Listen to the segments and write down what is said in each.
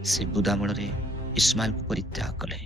ସେ ବୁଦାମୂଳରେ ଇସ୍ମାଏଲକୁ ପରିତ୍ୟାଗ କଲେ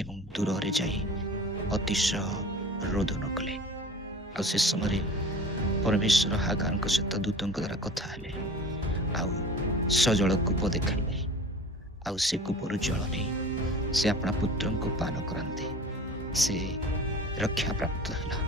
ଏବଂ ଦୂରରେ ଯାଇ ଅତିଶୟ ରୋଦନ କଲେ। ଆଉ ସେ ସମୟରେ ପରମେଶ୍ୱର ହାଗାରଙ୍କ ସହିତ ଦୂତଙ୍କ ଦ୍ୱାରା କଥା ହେଲେ ଆଉ ସଜଳ କୂପ ଦେଖାଇଲେ। ଆଉ ସେ କୂପରୁ ଜଳ ନେଇ ସେ ଆପଣା ପୁତ୍ରଙ୍କୁ ପାନ କରାନ୍ତି। ସେ ରକ୍ଷା ପ୍ରାପ୍ତ ହେଲା।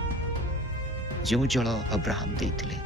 ଯେଉଁ ଜଳ ଅବ୍ରାହମ ଦେଇଥିଲେ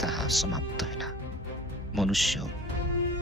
ତାହା ସମାପ୍ତ ହେଲା। ମନୁଷ୍ୟ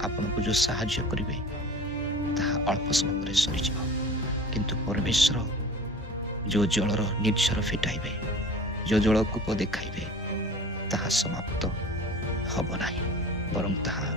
ଆପଣଙ୍କୁ ଯେଉଁ ସାହାଯ୍ୟ କରିବେ ତାହା ଅଳ୍ପ ସମୟ ପରେ ସରିଯିବ, କିନ୍ତୁ ପରମେଶ୍ୱର ଯେଉଁ ଜଳର ନିର୍ଝର ଫିଟାଇବେ, ଯେଉଁ ଜଳକୂପ ଦେଖାଇବେ ତାହା ସମାପ୍ତ ହବ ନାହିଁ, ବରଂ ତାହା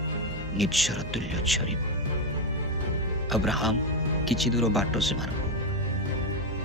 ନିର୍ଝର ତୁଲ୍ୟ ଝରିବ। ଅବ୍ରାହମ କିଛି ଦୂର ବାଟ ସେମାନଙ୍କୁ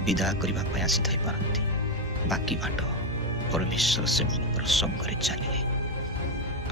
ବିଦା କରିବା ପାଇଁ ଆସିଥାଇପାରନ୍ତି, ବାକି ବାଟ ପରମେଶ୍ୱର ସେମାନଙ୍କର ସଙ୍ଗରେ ଚାଲିଲେ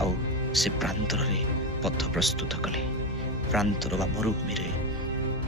ଆଉ ସେ ପ୍ରାନ୍ତରରେ ପଥ ପ୍ରସ୍ତୁତ କଲେ। ପ୍ରାନ୍ତର ବା ମରୁଭୂମିରେ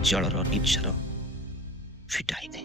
ଜଳର ନିର୍ଝର ଫିଟାଇଲେ।